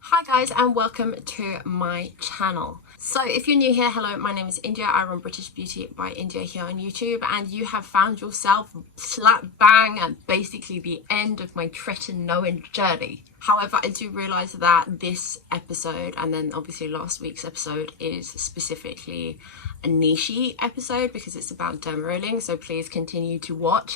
Hi guys, and welcome to my channel. So if you're new here, hello, my name is India. I run British Beauty by India here on YouTube, and you have found yourself slap bang at basically the end of my Tretinoin journey. However, I do realise that this episode, and then obviously last week's episode, is specifically a niche episode because it's about derma rolling, so please continue to watch.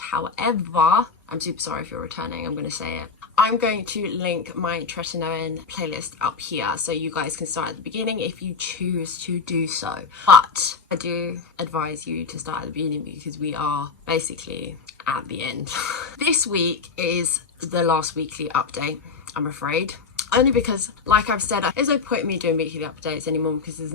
However, I'm super sorry if you're returning, I'm going to say it. I'm going to link my Tretinoin playlist up here so you guys can start at the beginning if you choose to do so. But I do advise you to start at the beginning because we are basically at the end. This week is the last weekly update, I'm afraid. Only because, like I've said, there's no point in me doing weekly updates anymore because there's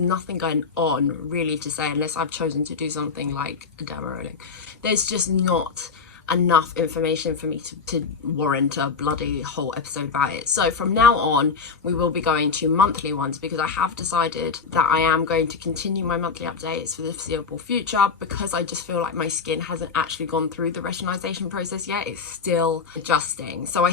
nothing going on really to say unless I've chosen to do something like derma rolling. There's just not enough information for me to warrant a bloody whole episode about it. So from now on, we will be going to monthly ones because I have decided that I am going to continue my monthly updates for the foreseeable future because I just feel like my skin hasn't actually gone through the retinization process yet. It's still adjusting. So I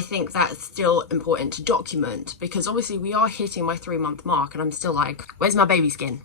think that's still important to document because obviously we are hitting my 3-month mark and I'm still like, where's my baby skin?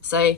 So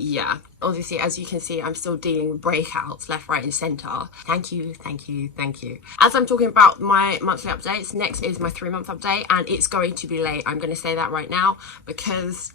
yeah, obviously, as you can see, I'm still dealing with breakouts left, right and centre. Thank you. As I'm talking about my monthly updates, next is my 3-month update and it's going to be late. I'm going to say that right now because,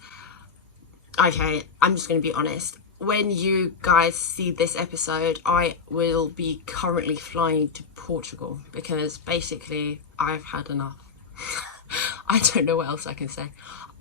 okay, I'm just going to be honest. When you guys see this episode, I will be currently flying to Portugal because basically I've had enough. I don't know what else I can say.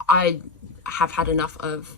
I have had enough of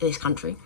this country.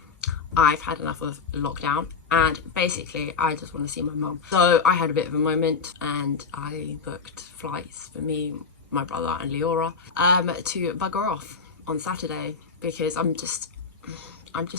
I've had enough of lockdown and basically I just want to see my mum. So I had a bit of a moment and I booked flights for me, my brother and Leora to bugger off on Saturday because I'm just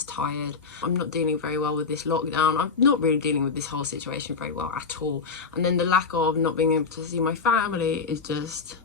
tired. I'm not dealing very well with this lockdown. I'm not really dealing with this whole situation very well at all. And then the lack of not being able to see my family is just,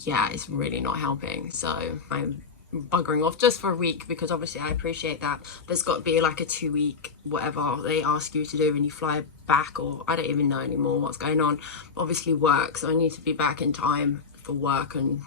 yeah, it's really not helping. So I'm buggering off just for a week because obviously I appreciate that there's got to be like a 2-week whatever they ask you to do when you fly back, or I don't even know anymore what's going on. Obviously work, so I need to be back in time for work and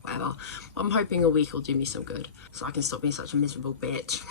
whatever. I'm hoping a week will do me some good so I can stop being such a miserable bitch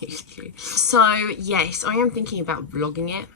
basically. So yes, I am thinking about vlogging it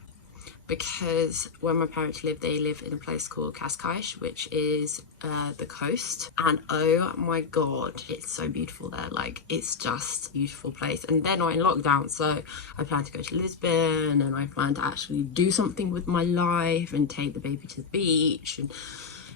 because where my parents live, they live in a place called Cascais, which is the coast, and oh my god, it's so beautiful there. Like, it's just a beautiful place, and they're not in lockdown, so I plan to go to Lisbon and I plan to actually do something with my life and take the baby to the beach, and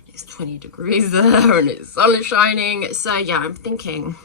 it's 20 degrees there and it's sun is shining. So yeah, I'm thinking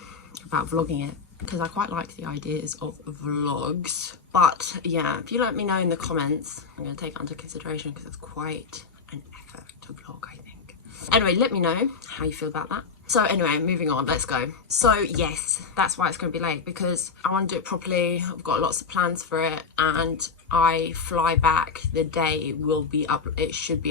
about vlogging it because I quite like the ideas of vlogs. But yeah, if you let me know in the comments, I'm going to take it under consideration because it's quite an effort to vlog, I think. Anyway, let me know how you feel about that. So anyway, moving on, let's go. So yes, that's why it's going to be late because I want to do it properly. I've got lots of plans for it and I fly back the day it should be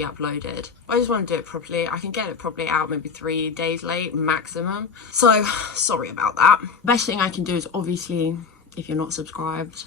uploaded. I just want to do it properly. I can get it probably out maybe 3 days late maximum. So sorry about that. Best thing I can do is obviously, if you're not subscribed,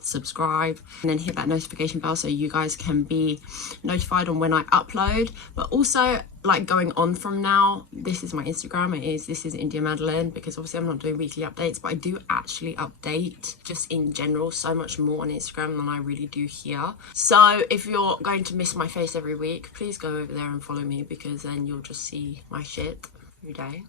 subscribe and then hit that notification bell so you guys can be notified on when I upload. But also, like, going on from now, this is my Instagram. This is India Madeline, because obviously I'm not doing weekly updates, but I do actually update just in general so much more on Instagram than I really do here. So if you're going to miss my face every week, please go over there and follow me because then you'll just see my shit every day.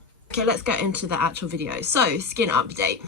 Okay, let's get into the actual video. So, skin update.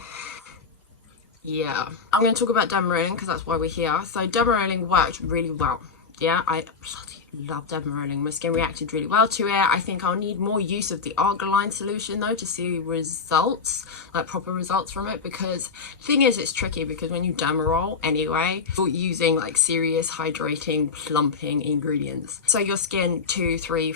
Yeah, I'm going to talk about derma rolling because that's why we're here. So derma rolling worked really well. Yeah, I bloody love derma rolling. My skin reacted really well to it. I think I'll need more use of the Argiline solution though to see results, like proper results from it, because the thing is, it's tricky because when you derma roll anyway, you're using like serious hydrating, plumping ingredients. So your skin 2, 3,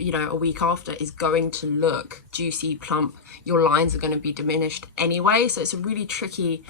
a week after is going to look juicy, plump. Your lines are going to be diminished anyway, so it's a really tricky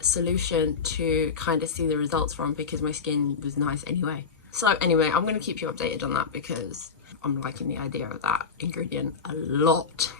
solution to kind of see the results from because my skin was nice anyway. So anyway, I'm going to keep you updated on that because I'm liking the idea of that ingredient a lot.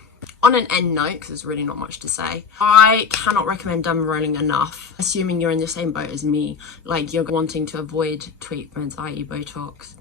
On an end note, because there's really not much to say, I cannot recommend derma rolling enough, assuming you're in the same boat as me, like you're wanting to avoid treatments, i.e. Botox.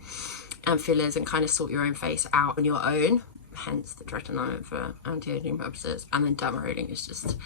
and fillers and kind of sort your own face out on your own, hence the tretinoin for anti-aging purposes. And then derma rolling is just,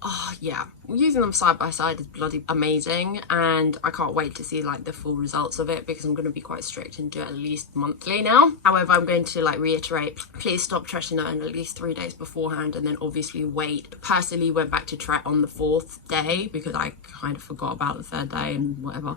oh yeah, using them side by side is bloody amazing, and I can't wait to see like the full results of it, because I'm going to be quite strict and do it at least monthly now. However, I'm going to like reiterate, please stop tretinoin at least 3 days beforehand, and then obviously wait. Personally went back to tret on the 4th day because I kind of forgot about the 3rd day and whatever,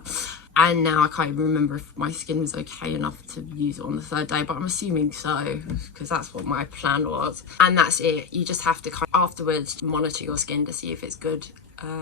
and now I can't even remember if my skin was okay enough to use it on the 3rd day, but I'm assuming so, because that's what my plan was. And that's it. You just have to kind of afterwards monitor your skin to see if it's good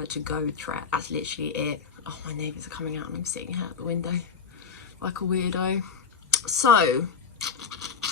to go with tret. That's literally it. Oh, my neighbours are coming out and I'm sitting here at the window like a weirdo. So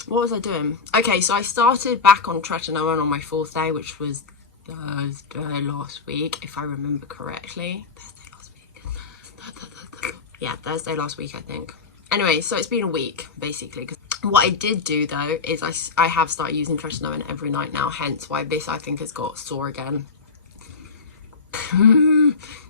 what was I doing? Okay, so I started back on tretinoin on my 4th day, which was Thursday last week, if I remember correctly. Thursday last week. Yeah, Thursday last week, I think. Anyway, so it's been a week basically. What I did do though is I have started using tretinoin every night now, hence why this I think has got sore again.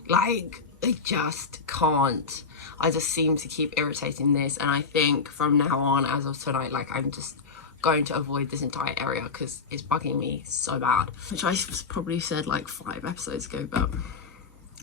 Like, I just can't. I just seem to keep irritating this, and I think from now on, as of tonight, like I'm just going to avoid this entire area because it's bugging me so bad, which I probably said like 5 episodes ago, but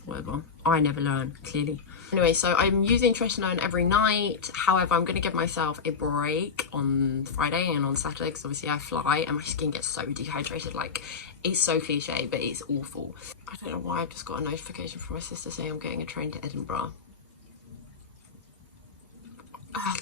whatever, I never learn, clearly. Anyway, so I'm using tretinoin every night. However, I'm going to give myself a break on Friday and on Saturday because obviously I fly and my skin gets so dehydrated. Like, it's so cliche, but it's awful. I don't know why I've just got a notification from my sister saying I'm getting a train to Edinburgh.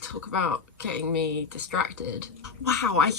Talk about getting me distracted. Wow,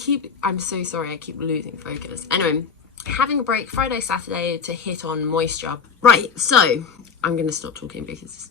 I'm so sorry, I keep losing focus. Anyway, having a break Friday, Saturday to hit on moisture. Right, so I'm going to stop talking because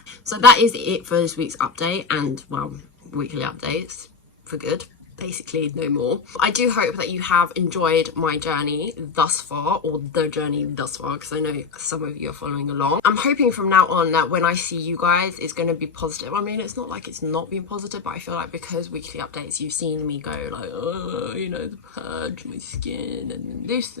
so that is it for this week's update, and well, weekly updates for good. Basically no more. I do hope that you have enjoyed my journey thus far, or the journey thus far, because I know some of you are following along. I'm hoping from now on that when I see you guys, it's going to be positive. I mean, it's not like it's not been positive, but I feel like because weekly updates, you've seen me go like, oh, you know, the purge, my skin, and this.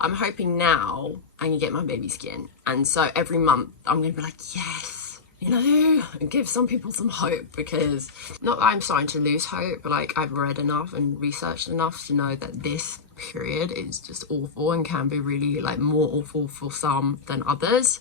I'm hoping now I can get my baby skin, and so every month I'm going to be like, yes, you know, and give some people some hope, because not that I'm starting to lose hope, but like I've read enough and researched enough to know that this period is just awful and can be really like more awful for some than others.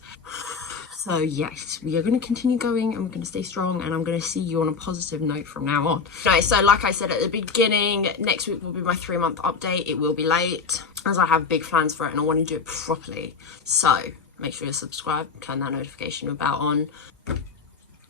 So yes, we are going to continue going and we're going to stay strong, and I'm going to see you on a positive note from now on. Okay, so like I said at the beginning, next week will be my 3-month update. It will be late as I have big plans for it and I want to do it properly. So make sure you subscribe, turn that notification bell on.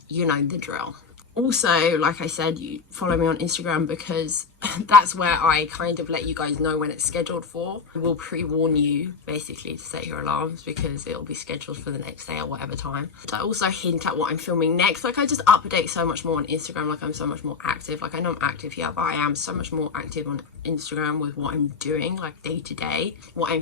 You know the drill. Also, like I said, you follow me on Instagram because that's where I kind of let you guys know when it's scheduled for. I will pre-warn you basically to set your alarms because it'll be scheduled for the next day or whatever time. I also hint at what I'm filming next. Like, I just update so much more on Instagram. Like, I'm so much more active. Like, I know I'm active here, but I am so much more active on Instagram with what I'm doing, like day to day, what I'm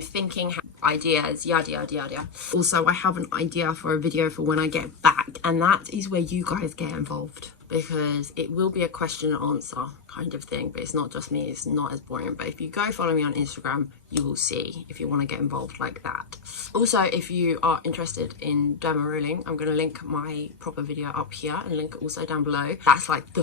thinking, ideas, yada yada yada. Also, I have an idea for a video for when I get back, and that is where you guys get involved, because it will be a question and answer kind of thing, but it's not just me, it's not as boring. But if you go follow me on Instagram, you will see if you want to get involved like that. Also, if you are interested in derma rolling, I'm going to link my proper video up here and link it also down below. That's like the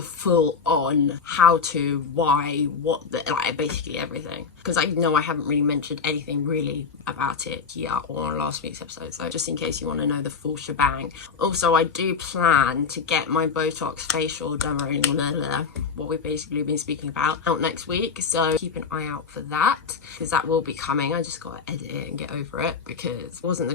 full on how to, why, what, like basically everything, because I know I haven't really mentioned anything really about it here or on last week's episode, so just in case you want to know the full shebang. Also, I do plan to get my Botox facial derma rolling, what we've basically been speaking about, out next week, so keep an eye out for that, because that will be coming. I just got to edit it and get over it because it wasn't the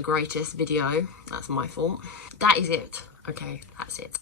greatest video. That's my fault. That is it. Okay, that's it.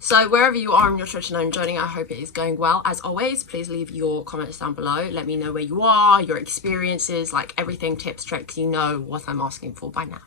So wherever you are in your tretinoin journey, I hope it is going well. As always, please leave your comments down below. Let me know where you are, your experiences, like everything, tips, tricks. You know what I'm asking for by now.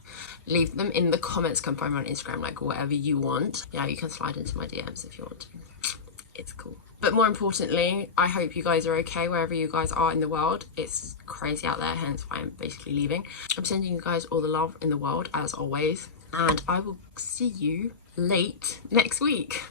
Leave them in the comments. Come find me on Instagram, like whatever you want. Yeah, you can slide into my DMs if you want to. It's cool. But more importantly, I hope you guys are okay wherever you guys are in the world. It's crazy out there, hence why I'm basically leaving. I'm sending you guys all the love in the world, as always. And I will see you late next week.